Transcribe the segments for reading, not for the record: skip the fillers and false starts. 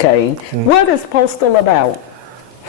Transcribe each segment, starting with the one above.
Okay. What is Postal about?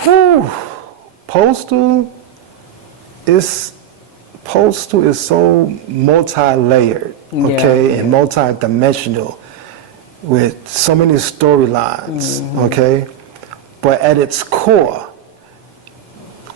Whew. Postal is so multi-layered, okay, and multi-dimensional with so many storylines, okay? But at its core,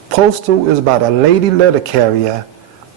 Postal is about a lady letter carrier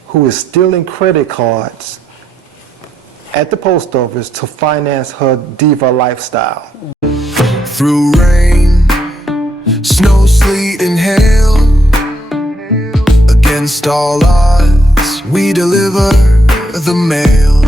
who is stealing credit cards at the post office to finance her diva lifestyle. Through rain, snow, sleet, and hail, against all odds, we deliver the mail.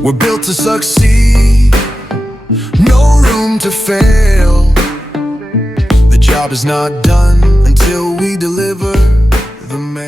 We're built to succeed, no room to fail. The job is not done until we deliver the mail.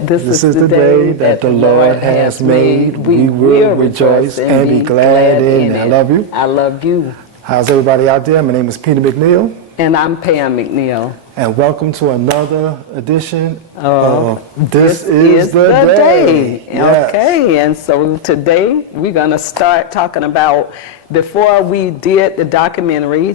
This is the day that the Lord has made. We will rejoice and be glad in it. I love you. I love you. How's everybody out there? My name is Cadina McNeil. And I'm Pam McNeil. And welcome to another edition of This is the Day. Yes. Okay, and so today we're going to start talking about, before we did the documentary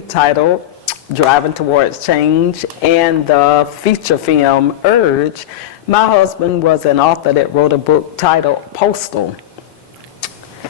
titled Driving Towards Change and the feature film Urge, my husband was an author that wrote a book titled Postal.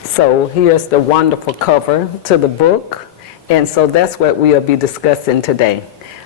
So here's the wonderful cover to the book. And so that's what we'll be discussing today.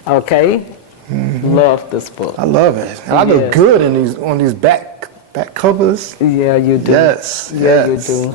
Okay? Love this book. I love it. And I look good in on these back covers. Yeah, you do. Yes. Yeah, you do.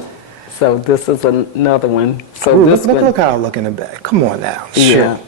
So this is another one. So ooh, this one, look how I look in the back. Come on now. Yeah. Sure.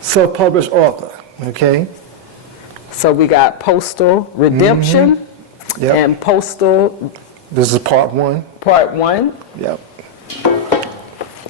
Self-published author. Okay. So we got Postal Redemption and Postal. This is part one. Part one. Yep.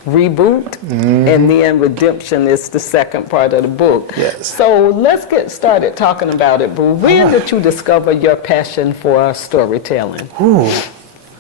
Reboot, and then Redemption is the second part of the book. Yes. So let's get started talking about it, Boo. When did you discover your passion for storytelling? Ooh,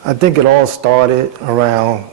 I think it all started around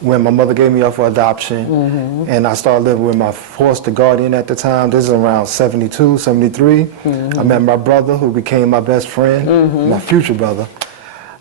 when my mother gave me up for adoption, and I started living with my foster guardian at the time. This is around 72, 73. I met my brother, who became my best friend, my future brother.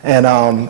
And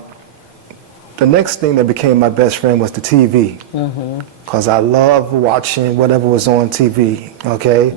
the next thing that became my best friend was the TV, because I love watching whatever was on TV, okay?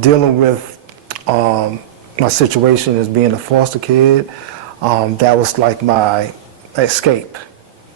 Dealing with my situation as being a foster kid, that was like my escape,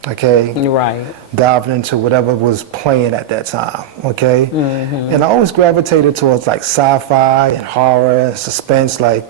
okay? Right. Diving into whatever was playing at that time, okay? And I always gravitated towards like sci-fi and horror and suspense, like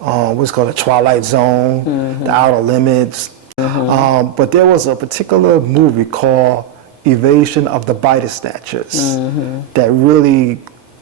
what's called the Twilight Zone, the Outer Limits. But there was a particular movie called Evasion of the Biter Snatchers that really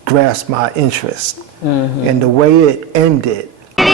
grasped my interest. And the way it ended. Look!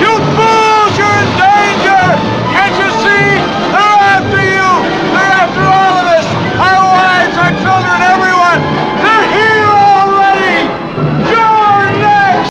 You fools! You're in danger! Can't you see? They're after you! They're after all of us! Our wives, our children, everyone! They're here already! You're next!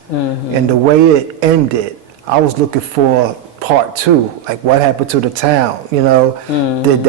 And the way it ended, I was looking for part two, like what happened to the town, you know? Did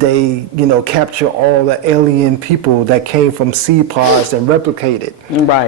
they, you know, capture all the alien people that came from sea pods and replicated,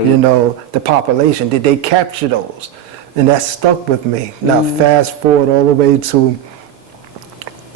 you know, the population? Did they capture those? And that stuck with me. Now fast forward all the way to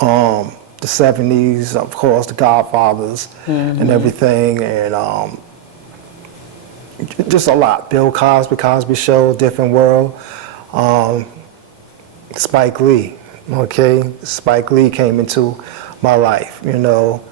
the 70s, of course, the Godfathers and everything, and just a lot. Bill Cosby Show, Different World. Spike Lee, okay? Spike Lee came into my life, you know,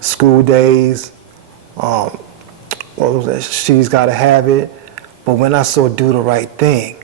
School Days, what was that? She's Gotta Have It. But when I saw Do the Right Thing,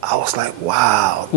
I was like, wow,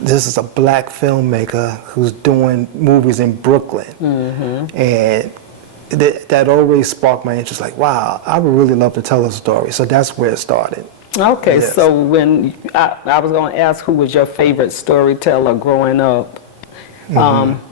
this is a black filmmaker who's doing movies in Brooklyn. And that always sparked my interest, like, wow, I would really love to tell a story. So that's where it started. Okay, so when I was going to ask who was your favorite storyteller growing up,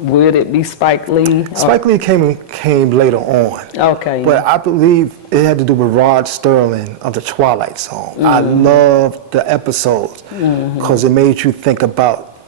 would it be Spike Lee? Spike Lee came later on. Okay. But I believe it had to do with Rod Serling of the Twilight Zone. I loved the episodes because it made you think about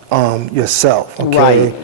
yourself, okay?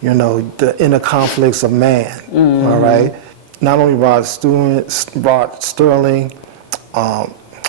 You know, the inner conflicts of man, all right? Not only Rod Serling, I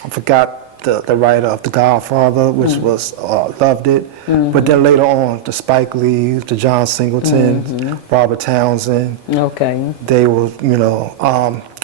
forgot the writer of The Godfather, which was loved it. But then later on, the Spike Lees, the John Singletons, Robert Townsend. Okay. They were, you know,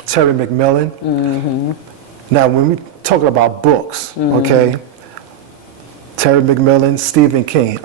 Terry McMillan. Now, when we talking about books, okay, Terry McMillan, Stephen King,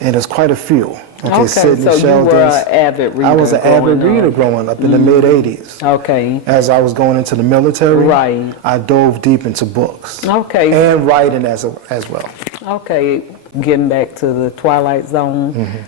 and there's quite a few. Okay, Sidney so you were Sheldon's. an avid reader. I was an avid reader growing up in the mid-'80s. Okay. As I was going into the military, Right. I dove deep into books. Okay. And writing as well. Okay, getting back to the Twilight Zone,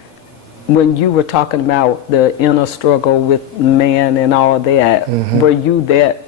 when you were talking about the inner struggle with man and all that, were you that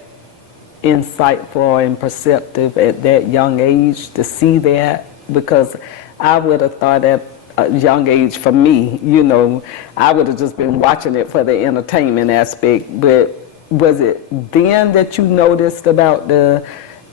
insightful and perceptive at that young age to see that? Because I would have thought at a young age, for me, you know, I would have just been watching it for the entertainment aspect, but was it then that you noticed about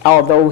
although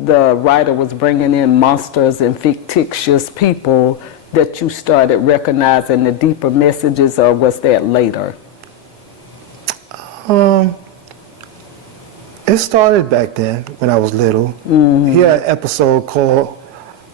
the writer was bringing in monsters and fictitious people, that you started recognizing the deeper messages, or was that later? It started back then when I was little. He had an episode called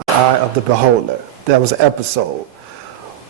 Eye of the Beholder. That was an episode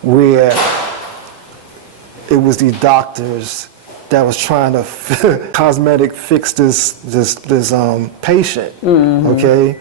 where it was these doctors that was trying to cosmetic fix this patient, okay?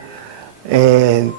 And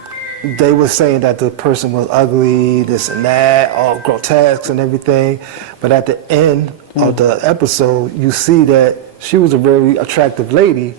they were saying that the person was ugly, this and that, all grotesque and everything. But at the end of the episode, you see that she was a very attractive lady,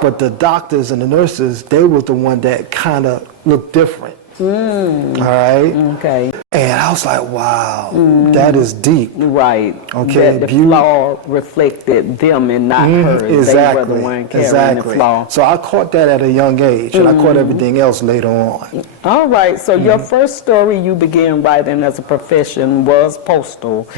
but the doctors and the nurses, they were the one that kind of looked different. All right? Okay. And I was like, wow, that is deep. Right. Okay. That the flaw reflected them and not her. Exactly. They were the one carrying the flaw. So I caught that at a young age, and I caught everything else later on. All right. So your first story you began writing as a profession was Postal.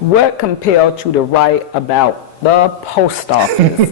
What compelled you to write about the post office?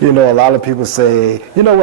You know, a lot of people say, you know,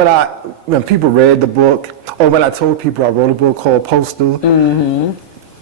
when people read the book, or when I told people I wrote a book called Postal,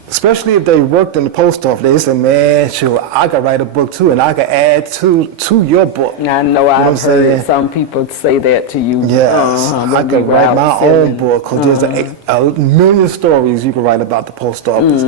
especially if they worked in the post office, they said, man, sure, I could write a book too, and I could add to your book. I know I've heard some people say that to you. Yes, I could write my own book, because there's a million stories you can write about the post office.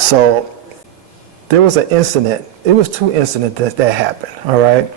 So there was an incident. It was two incidents that happened, all right?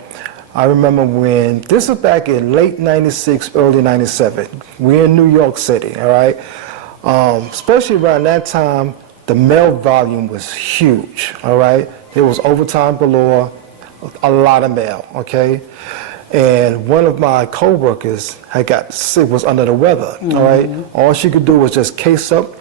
I remember when, this was back in late 96, early 97. We're in New York City, all right? Especially around that time, the mail volume was huge, all right? There was overtime galore, a lot of mail, okay? And one of my coworkers had got sick, was under the weather, all right? All she could do was just case up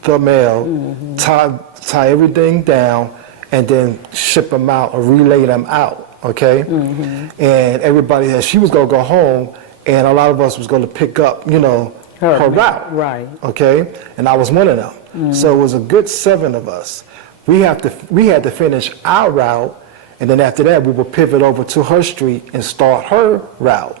the mail, tie everything down, and then ship them out or relay them out, okay? And everybody, she was gonna go home, and a lot of us was gonna pick up, you know, her route, right? Okay, and I was one of them. So it was a good 7 of us. We had to finish our route, and then after that we would pivot over to her street and start her route.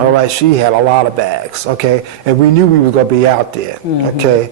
All right, she had a lot of bags, okay, and we knew we were gonna be out there, okay,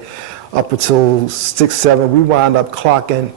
up until 6, 7. We wound up clocking.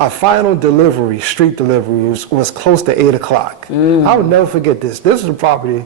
Our final delivery, street delivery, was close to 8 o'clock. I would never forget this. This was probably,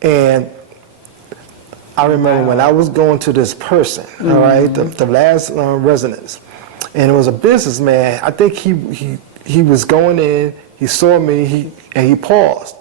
and I remember when I was going to this person, all right, the last residence, and it was a businessman. I think he was going in, he saw me, and he paused.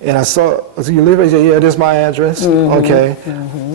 And I saw, so you live here? Yeah, this is my address. Okay,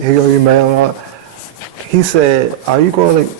here go your mail. He said, are you going to,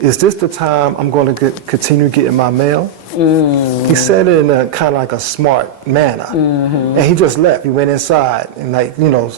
is this the time I'm going to continue getting my mail? He said it in a kind of like a smart manner. And he just left. He went inside and, like, you know,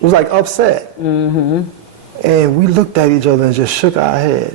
was like upset. And we looked at each other and just shook our head.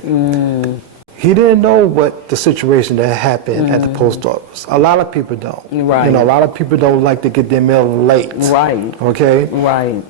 He didn't know what the situation that happened at the post office. A lot of people don't. Right. You know, a lot of people don't like to get their mail late. Right. Okay? Right.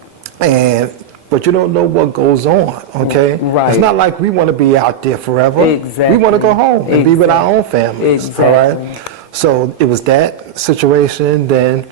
But you don't know what goes on, okay? Right. It's not like we want to be out there forever. Exactly. We want to go home and be with our own families, Exactly. all right? So it was that situation. Then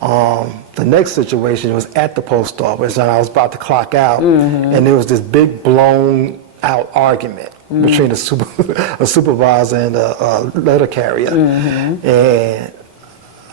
the next situation was at the post office, and I was about to clock out, and there was this big blown out argument between a supervisor and a letter carrier. And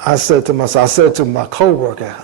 I said to my coworker,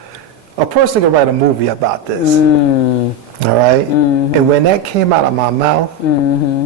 a person can write a movie about this. All right? And when that came out of my mouth,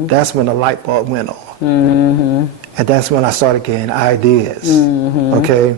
that's when the light bulb went on. And that's when I started getting ideas, okay,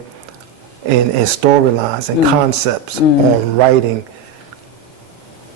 and storylines and concepts on writing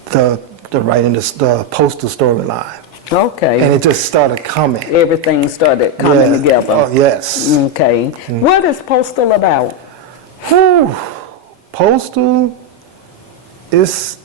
the Postal storyline. Okay. And it just started coming. Everything started coming together. Oh, yes. Okay. What is Postal about? Whew. Postal is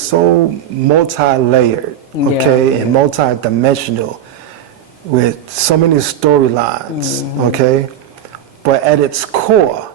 so multi-layered, okay, and multi-dimensional with so many storylines, okay? But at its core,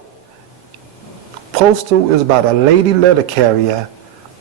Postal is about a lady letter carrier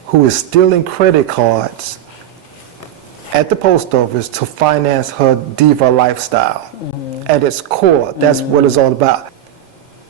who is stealing credit cards at the post office to finance her diva lifestyle. At its core, that's what it's all about.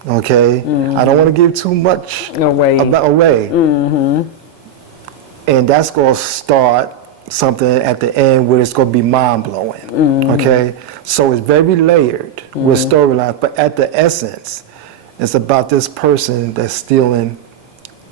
Okay? I don't want to give too much away. And that's going to start something at the end where it's going to be mind-blowing. Okay? So it's very layered with storylines, but at the essence, it's about this person that's stealing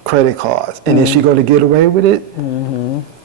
credit cards. And is she going to get away with it?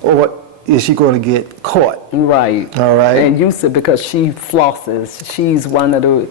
Or is she going to get caught? Right. All right. And you said because she flosses, she's one of the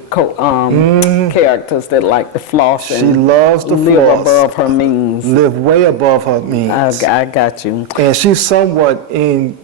characters that like to floss. She loves to live floss. above her means. Live way above her means. I got you. And she's somewhat in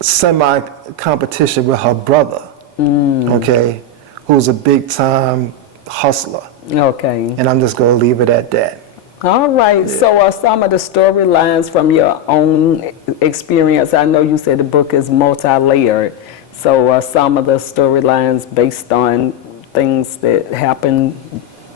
semi-competition with her brother, okay, who's a big-time hustler. Okay. And I'm just going to leave it at that. All right. So some of the storylines from your own experience, I know you said the book is multi-layered. So some of the storylines based on things that happened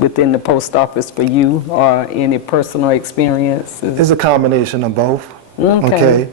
within the post office for you or any personal experiences? It's a combination of both. Okay.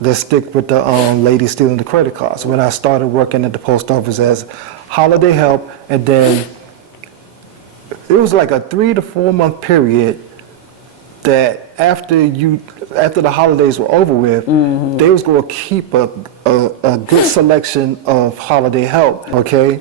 Let's stick with the lady stealing the credit cards. When I started working at the post office as holiday help, and then it was like a 3 to 4 month period that after the holidays were over with, they was going to keep a good selection of holiday help, okay,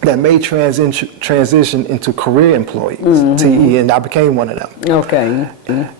that may transition into career employees, TE, and I became one of them. Okay.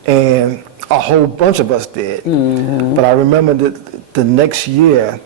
And a whole bunch of us did. But I remember that the next year,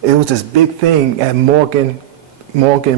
it was this big thing at Morgan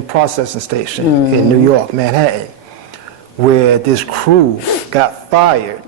Processing Station in New York, Manhattan, where this crew got fired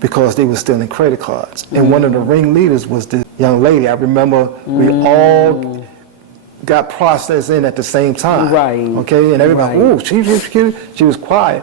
because they were stealing credit cards. And one of the ringleaders was this young lady. I remember we all got processed in at the same time. Right. Okay, and everybody, ooh, she was quiet.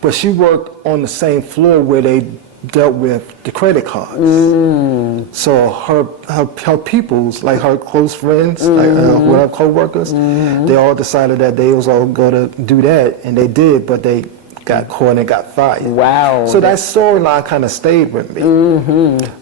But she worked on the same floor where they dealt with the credit cards. So her peoples, like her close friends, like with her co-workers, they all decided that they was all going to do that, and they did, but they got caught and got fired. Wow. So that storyline kind of stayed with me.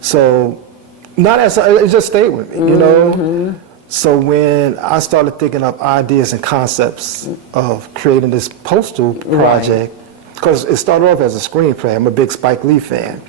So it just stayed with me, you know? So when I started thinking of ideas and concepts of creating this Postal project, because it started off as a screenplay. I'm a big Spike Lee fan.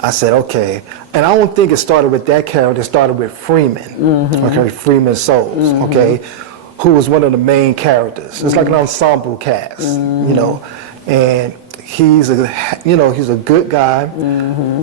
I said, okay. And I don't think it started with that character. It started with Freeman, okay, Freeman Souls, okay, who was one of the main characters. It's like an ensemble cast, you know. And he's a good guy,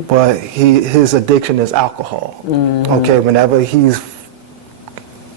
but his addiction is alcohol. Okay, whenever he's,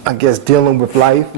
I guess, dealing with life,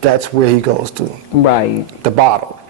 that's where he goes to. Right. The bottle.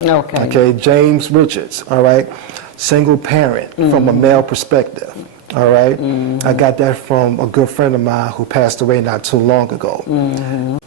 Okay. Okay, James Richards, all right, single parent from a male perspective, all right. I got that from a good friend of mine who passed away not too long ago.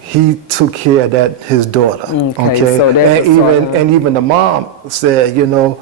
He took care of his daughter, okay. So and even the mom said, you know,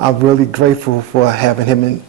I'm really grateful for having him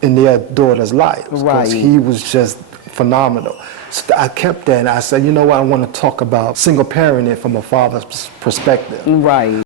in their daughter's life because he was just phenomenal. So I kept that and I said, you know what, I want to talk about single parenting from a father's perspective. Right.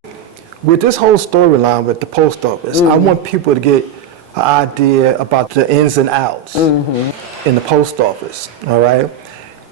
With this whole storyline with the post office, I want people to get an idea about the ins and outs in the post office, all right?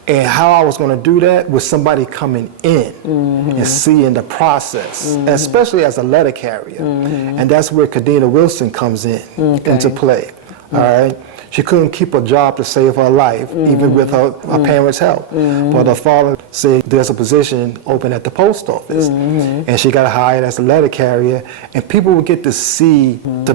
And how I was going to do that with somebody coming in and seeing the process, especially as a letter carrier. And that's where Cadina Wilson comes in into play, all right? She couldn't keep a job to save her life, even with her parents' help. But her father said there's a position open at the post office, and she got hired as a letter carrier, and people would get to see the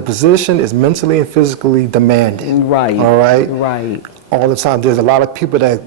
position is mentally and physically demanding. Right. All right? Right. All the time. There's a lot of people that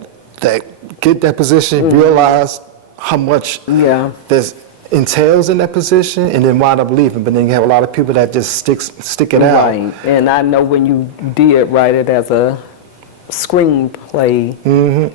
get that position, realize how much there's entails in that position, and then wind up leaving. But then you have a lot of people that just stick it out. Right. And I know when you did write it as a screenplay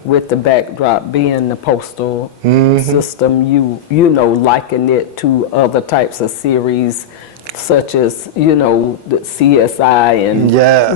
with the backdrop being the postal system, you know, liken it to other types of series such as, you know, the CSI and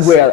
where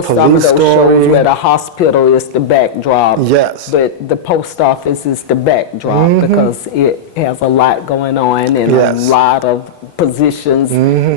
some of those shows where the hospital is the backdrop, but the post office is the backdrop because it has a lot going on and a lot of positions,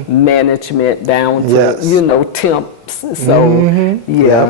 management down to, you know, temps. So,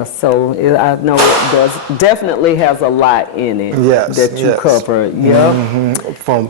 so I know it does, definitely has a lot in it that you cover. From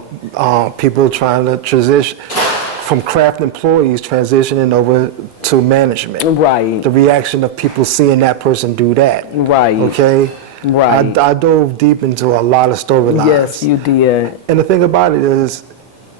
people trying to transition, from craft employees transitioning over to management. Right. The reaction of people seeing that person do that. Right. Okay? Right. I dove deep into a lot of storylines. Yes, you did. And the thing about it is,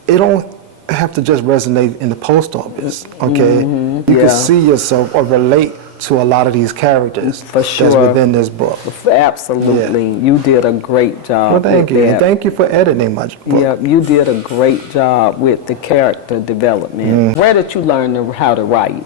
it don't have to just resonate in the post office, okay? You can see yourself or relate to a lot of these characters that's within this book. Absolutely. You did a great job. Well, thank you. And thank you for editing my book. Yeah, you did a great job with the character development. Where did you learn how to write?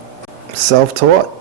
Self-taught.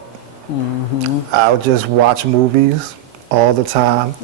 I'll just watch movies all the time.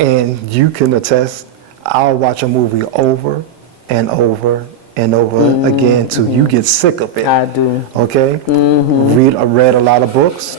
And you can attest, I'll watch a movie over and over and over again till you get sick of it. I do. Okay? I read a lot of books.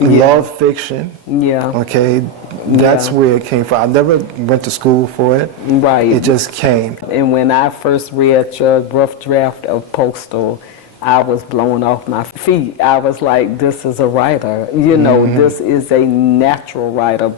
Love fiction. Yeah. Okay? That's where it came from. I never went to school for it. Right. It just came. And when I first read your rough draft of Postal, I was blown off my feet. I was like, this is a writer. You know, this is a natural writer.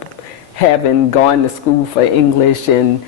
Having gone to school for English and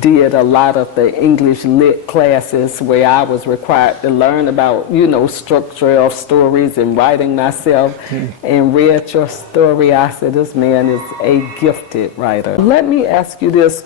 did a lot of the English lit classes where I was required to learn about, you know, structure of stories and writing myself, and read your story. I said, this man is a gifted writer. Let me ask you this.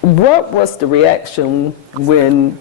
What was the reaction when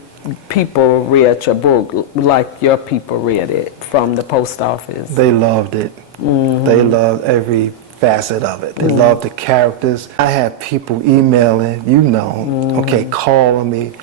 people read your book, like your people read it from the post office? They loved it. They loved every facet of it. They love the characters. I had people emailing, you know, okay, calling me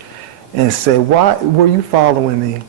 and say, why were you following me?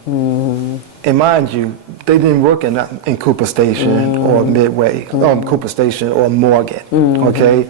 And mind you, they didn't work in Cooper Station or Midway, Cooper Station or Morgan, okay?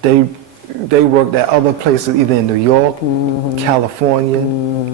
They worked at other places, either in New York, California,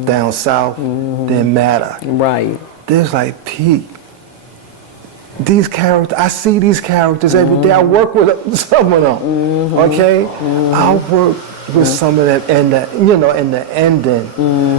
down south, didn't matter. Right. There's like, Pete, these characters, I see these characters every day. I work with some of them, okay? I work with some of them, and you know, in the ending,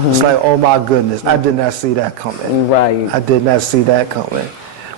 it's like, oh my goodness, I did not see that coming. Right. I did not see that coming.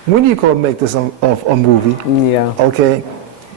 When you gonna make this a movie? Yeah. Okay,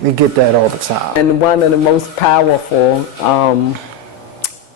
we get that all the time. And one of the most powerful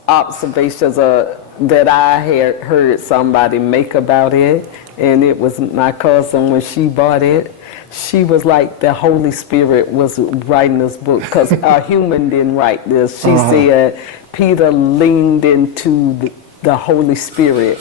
observations that I had heard somebody make about it, and it was my cousin when she bought it. She was like, the Holy Spirit was writing this book, because a human didn't write this. She said Peter leaned into the Holy Spirit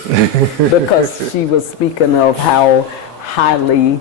because she was speaking of how highly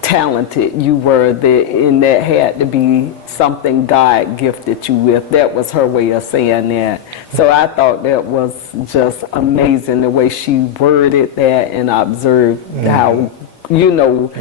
talented you were, and that had to be something God gifted you with. That was her way of saying that. So I thought that was just amazing, the way she worded that and observed how, you know,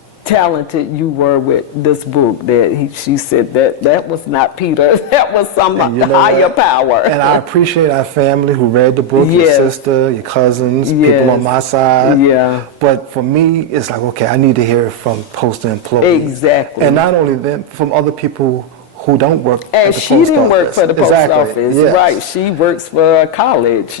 talented you were with this book. That she said that was not Peter, that was some higher power. And I appreciate our family who read the book, your sister, your cousins, people on my side. Yeah. But for me, it's like, okay, I need to hear it from postal employees. Exactly. And not only them, from other people who don't work at the post office. And she didn't work for the post office, right? She works for a college,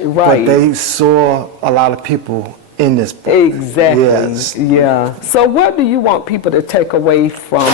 right? But they saw a lot of people in this book. Exactly. Yes. Yeah. So what do you want people to take away from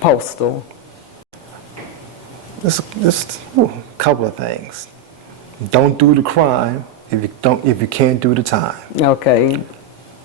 Postal? Just a couple of things. Don't do the crime if you can't do the time. Okay.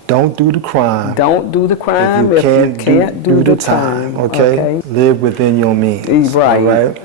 Don't do the crime. Don't do the crime if if you can't do the time. Okay? Live within your means. Right. All right?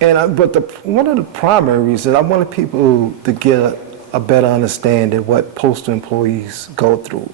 And but one of the primary reasons I wanted people to get a better understanding of what postal employees go through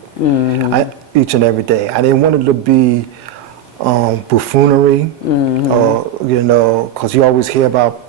each and every day. I didn't want it to be buffoonery, you know, because you always hear about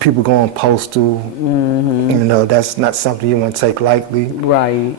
people going postal. You know, that's not something you want to take lightly. Right.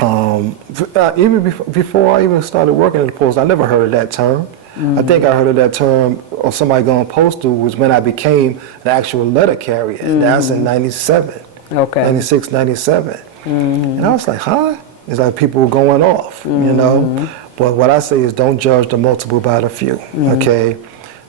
Even before I even started working at the post, I never heard of that term. I think I heard of that term, or somebody going postal, was when I became an actual letter carrier. That's in 97, Okay. 96, 97. And I was like, huh? It's like people were going off, you know? But what I say is don't judge the multiple by the few, okay?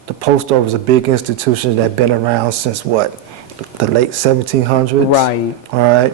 The post office is a big institution that's been around since what? The late 1700s? Right. All right?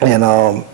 And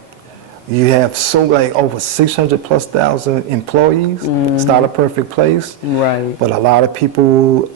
you have over 600,000+ employees. It's not a perfect place. Right. But a lot of people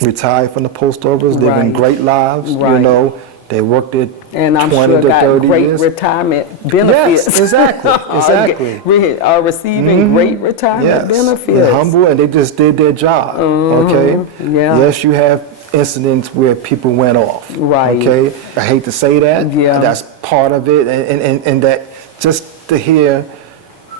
retired from the post office, living great lives, you Right. know. They worked it And I'm 20 sure to got 30 great years. retirement benefits. Yes, exactly, exactly. Are receiving great retirement benefits. They're humble and they just did their job, okay? Yeah. Yes, you have incidents where people went off, Right. okay? I hate to say that, Yeah. that's part of it, and that just to hear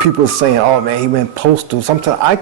people saying, oh man, he went postal. Sometimes I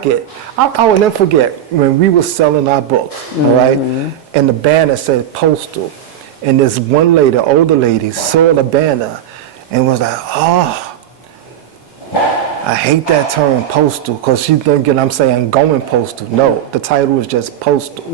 will never forget when we were selling our books, all right? And the banner said postal. And this one lady, older lady, saw the banner and was like, oh, I hate that term postal, because she's thinking I'm saying going postal. No, the title is just postal.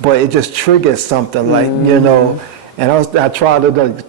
But it just triggers something like, you know, and I tried to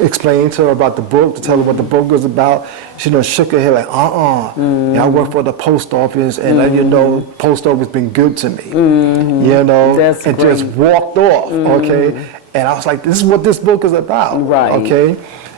explain to her about the book, to tell her what the book was about. She shook her head like, I work for the post office, and you know, post office been good to me. You know, That's and great. just walked off. Okay, and I was like, this is what this book is about. Right. Okay,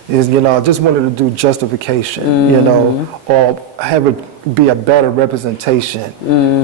is I just wanted to do justification. You know, or have it be a better representation.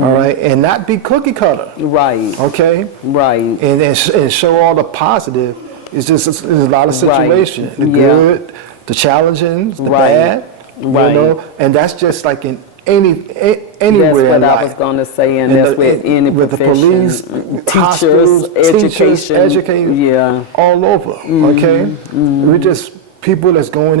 All right, and not be cookie cutter. Right. Okay. Right. And show all the positive. It's just there's a lot of situations, the good, the challenging, the bad, you know, and that's just like in anywhere That's what in life. I was going to say, and that's with any with the profession. police, Teachers, education, educators, yeah. all over. Okay, we're just people that's going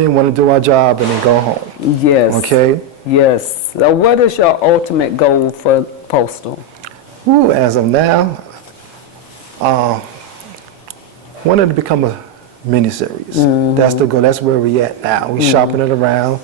in, want to do our job, and then go home. Yes. Okay. Yes. So what is your ultimate goal for Postal? Ooh, as of now, wanted to become a miniseries. That's the goal. That's where we at now. We shopping it around.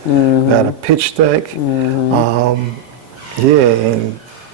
Got a pitch deck. And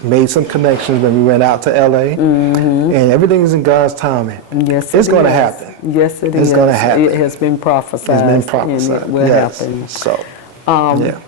made some connections when we went out to LA. And everything is in God's timing. Yes, it's going to happen. Yes, it is. It's going to happen. It has been prophesied. It's been prophesied. And it will happen. So, yeah.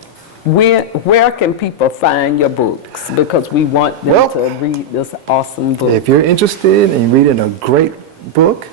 Where can people find your books? Because we want them to read this awesome book. If you're interested in reading a great book,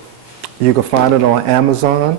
you can find it on Amazon.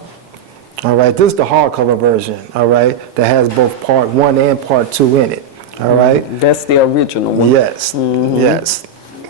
All right, this is the hardcover version, all right, that has both part 1 and part 2 in it, all right? That's the original one. Yes, yes,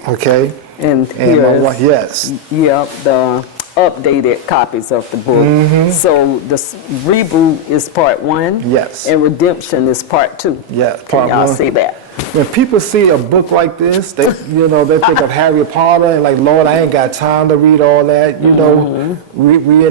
okay? And here's, the updated copies of the book. So the reboot is part 1. Yes. And redemption is part 2. Yeah, Can part y'all 1. see that? When people see a book like this, they think of Harry Potter and like, Lord, I ain't got time to read all that. You know, we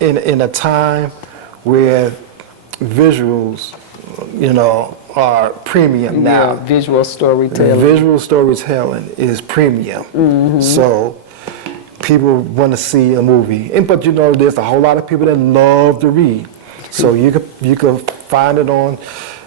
in a time where visuals, are premium now. Yeah, visual storytelling. Visual storytelling is premium. So people want to see a movie, but there's a whole lot of people that love to read. So you could find it on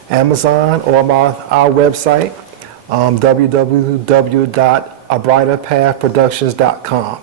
Amazon or our website, www.abrighterpathproductions.com,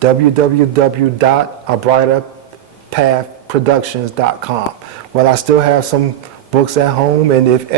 www.abrighterpathproductions.com. Well, I still have some books at home, and if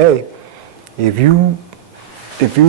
you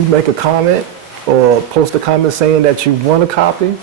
make a comment or post a comment saying that you want a copy,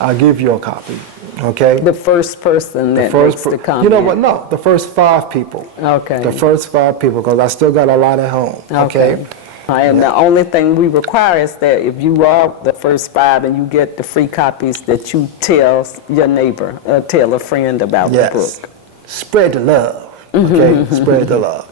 I'll give you a copy. Okay. The first person that makes the comment. You know what? No, the first 5 people. Okay. The first 5 people, because I still got a lot at home. Okay. And the only thing we require is that if you are the first 5 and you get the free copies, that you tell your neighbor, tell a friend about the Yes. book. Spread the love. Okay, spread the love.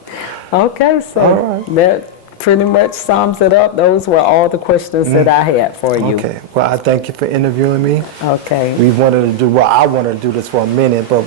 Okay, so that pretty much sums it up. Those were all the questions that I had for you. Okay. Well, I thank you for interviewing me. Okay. We wanted to do, well, I wanted to do this for a minute, but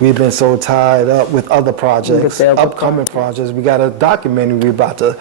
we've been so tied up with other projects, With the other upcoming projects. We got a documentary we're about to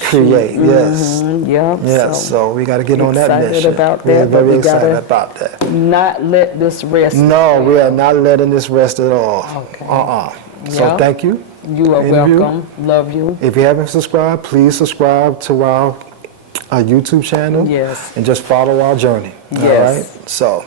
create. Yes. Yep. Yes. So we got to get on that excited mission. about We're that, but very we excited gotta about that. Not let this rest. No, we are not letting this rest at all. Okay. So Yeah. thank you. You are Interview. welcome. Love you. If you haven't subscribed, please subscribe to our YouTube channel. Yes. And just follow our journey. All Yes. right? So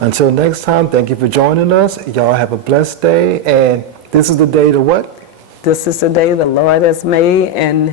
until next time, thank you for joining us. Y'all have a blessed day. And this is the day to what? This is the day the Lord has made, and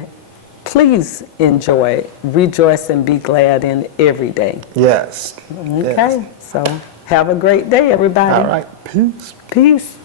please enjoy it. Rejoice and be glad in every day. Yes. Okay. Yes. So have a great day, everybody. All right. Peace. Peace.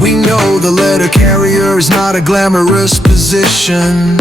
We know the letter carrier is not a glamorous position,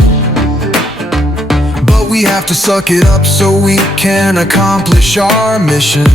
but we have to suck it up so we can accomplish our mission.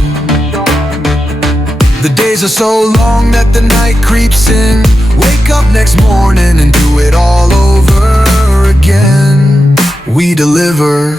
The days are so long that the night creeps in. Wake up next morning and do it all over again. We deliver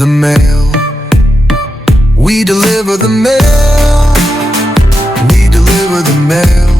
the mail. We deliver the mail. We deliver the mail.